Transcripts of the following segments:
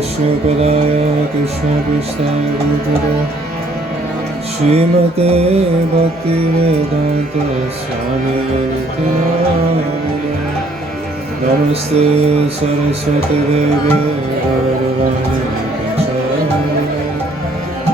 विष्णुपदाय कृष्णपृष्ठाय भूतले श्रीमते भक्तिवेदान्त स्वामिनिति नामिने नमस्ते सरस्वती देवे गौरवाणी प्रचारिणे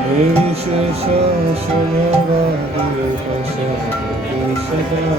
निर्विशेषशून्यवादी प्रसादेशताम्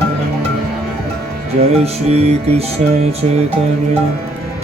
जय श्री कृष्ण चैतन्य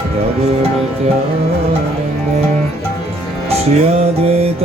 प्रभु Nityanand Shri Advaita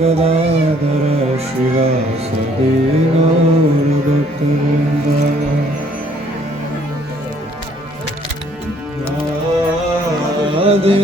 Gadadhar श्रीवासदि गौरभक्तवृंद Radhe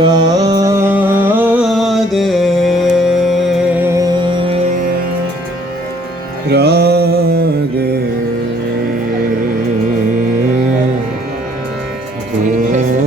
Radhe Radhe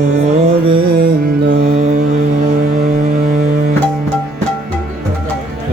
Govind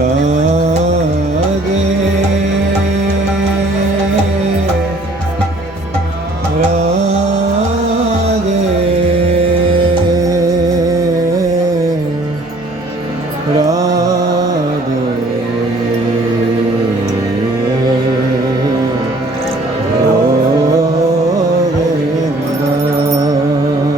Radhe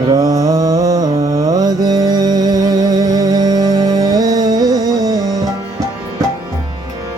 Radhe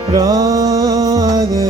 Radhe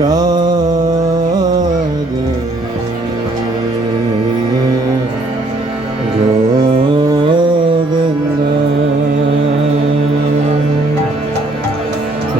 Radhe Radhe Govind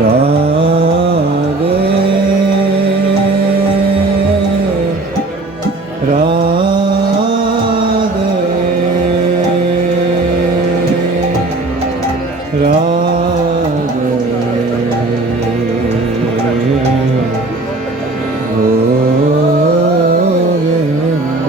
Radhe Radhe Radhe Govind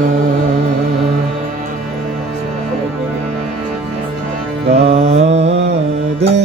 Radhe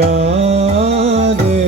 Radhe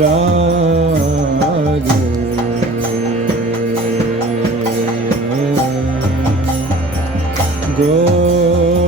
Radhe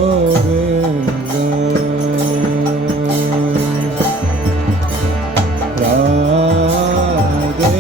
Govind Radhe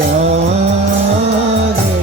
Radhe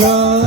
Hare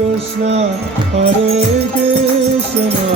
Krishna, Hare Krishna,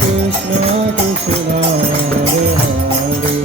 Krishna Krishna, Hare Hare,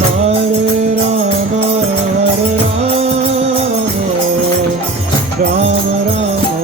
Hare Rama, Hare Rama, Rama Rama,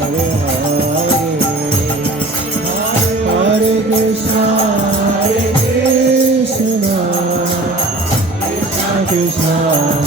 Hare Hare, Hare Krishna, Krishna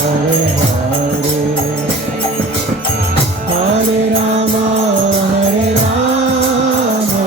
Hare Hare, Hare Rama, Hare Rama,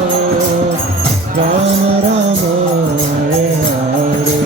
Rama Rama, Hare Hare,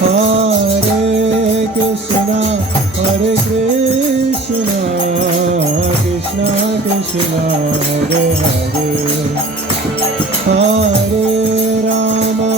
Hare Krishna, Krishna Krishna, Hare Hare, Hare Rama,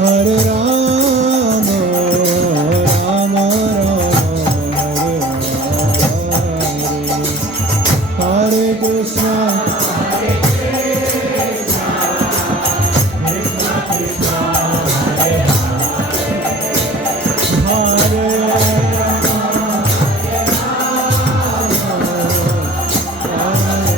Hare Rama, Rama Rama, Hare Hare, Hare Krishna,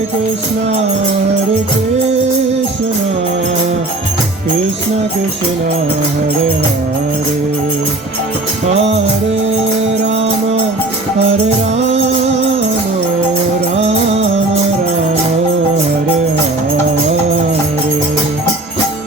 Hare Krishna, Hare Krishna, Krishna Krishna, Hare Hare, Hare Rama, Hare Rama, Rama Rama, Hare Hare,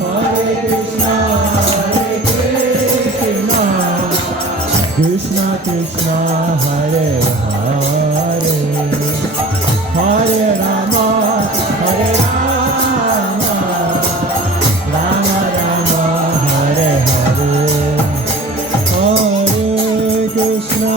Hare Krishna, Krishna Krishna, Hare Hare, Hare Rama, Hare Rama, Rama Rama, Hare Hare, Hare Krishna,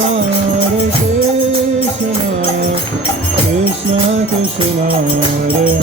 Krishna Krishna, Hare Hare,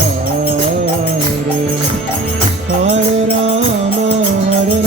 Hare Rama, Hare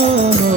Rama,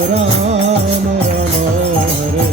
Rama Rama, Hare Hare,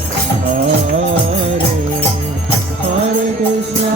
Hare Krishna, Krishna Krishna, Hare Hare, Hare Rama, Hare Rama, Hare Krishna, Hare Krishna,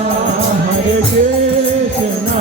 Hare Krishna,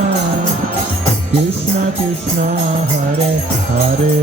Krishna Krishna, Hare Hare,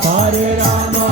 Hare Rama,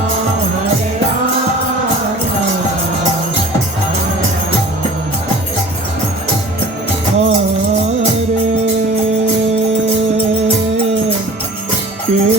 Hare Rama, Hare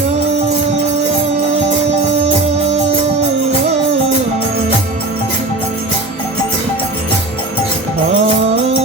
Hare, Hare Krishna,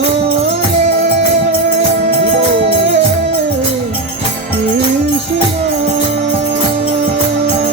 Hare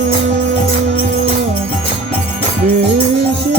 Krishna, Krishna Krishna,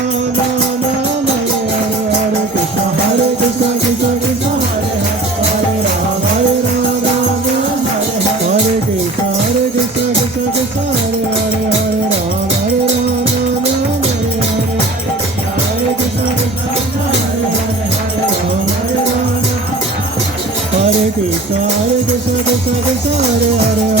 Hare Hare, Hare Krishna, Hare Krishna, Krishna Krishna, Hare Hare, Hare Rama, Hare Rama, Hare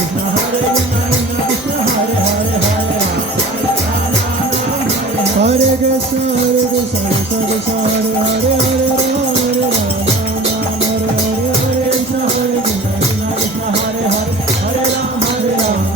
Hare, Hare Krishna, Hare Krishna, Krishna Krishna, Hare Hare, Hare Rama, Hare Rama,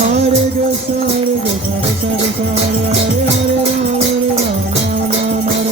Hare Krishna, Hare Krishna, Krishna Krishna, Hare Hare, Hare Rama, Hare Rama, Hare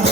Hare.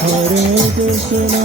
Hare Krishna,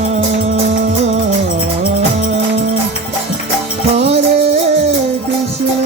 Hare Krishna,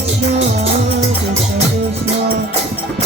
Krishna, Krishna Krishna,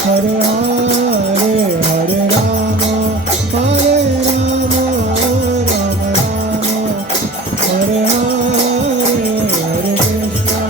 Hare Hare, Hare Rama, Hare Rama, Rama Rama, Hare Hare, Hare Krishna,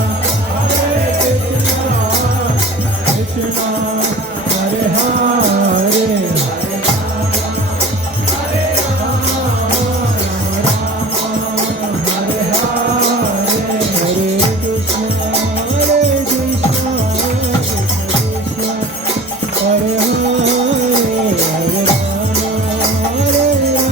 Krishna, Hare Hare,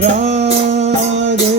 Radhe Govinda, Radhe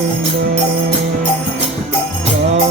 Govinda, Radhe Govinda, Radhe Govinda,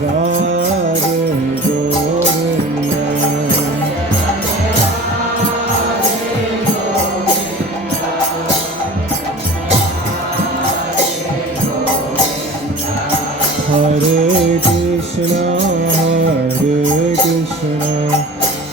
Radhe Govinda.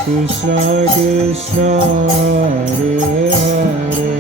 Krishna Krishna Hare Hare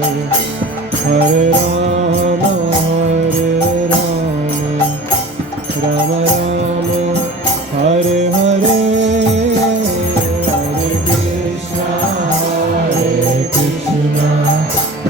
Hare Rama Hare Rama Rama Rama Hare Hare Hare Krishna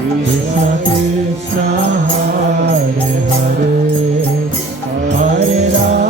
Krishna Krishna Hare Hare Hare Rama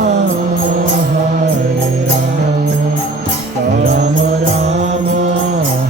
Rama Rama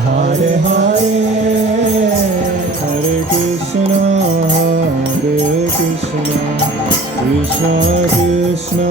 Hare Hare Hare Krishna Krishna Krishna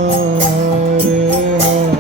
Hare Hare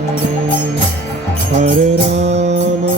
Hare Rama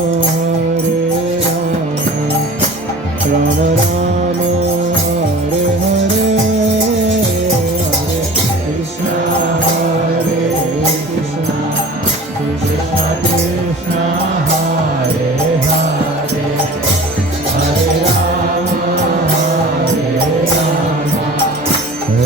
Rama Rama Hare Hare Hare Krishna Krishna Krishna Hare Hare Hare Rama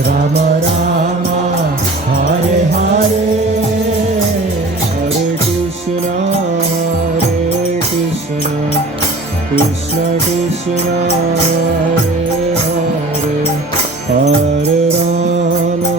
Rama Rama Hare Hare Hare Krishna Krishna Krishna Hare Hare Hare Rama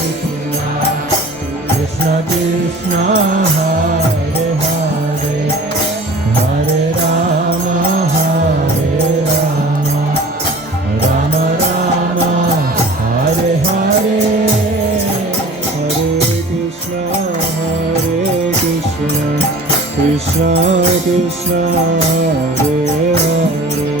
Krishna Hare Hare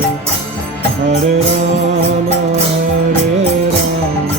Hare Rama Hare Rama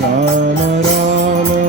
Rama Rama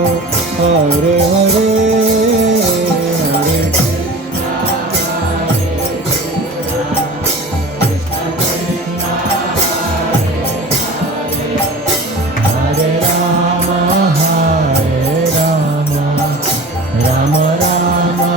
Hare Hare Hare Hare Rama Hare Rama Rama Rama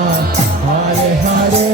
Hare Hare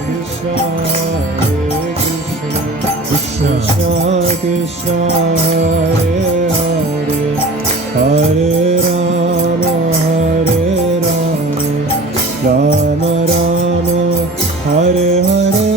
Krishna Hare Krishna Krishna Krishna Hare Hare Hare Rama Hare Rama Rama Rama Hare Hare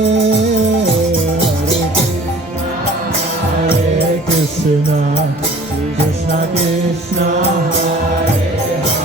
Hare Krishna Krishna Krishna Hare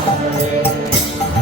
Hare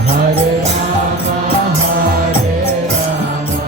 Hare Rama Hare Rama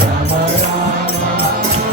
Rama Rama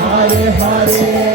Hare Hare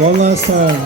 One last time.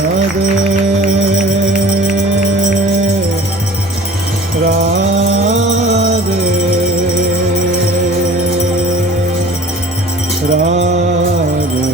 Radhe, Radhe, Radhe,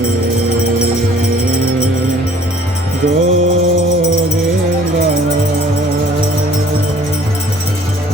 Govinda,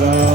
Radhe,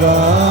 Radhe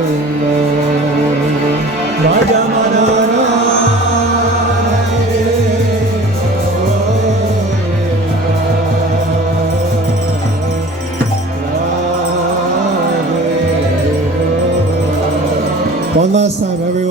Govinda.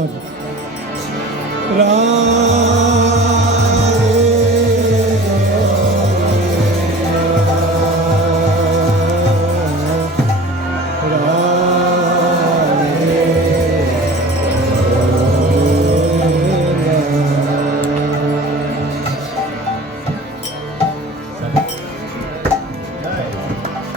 Lord. Radhe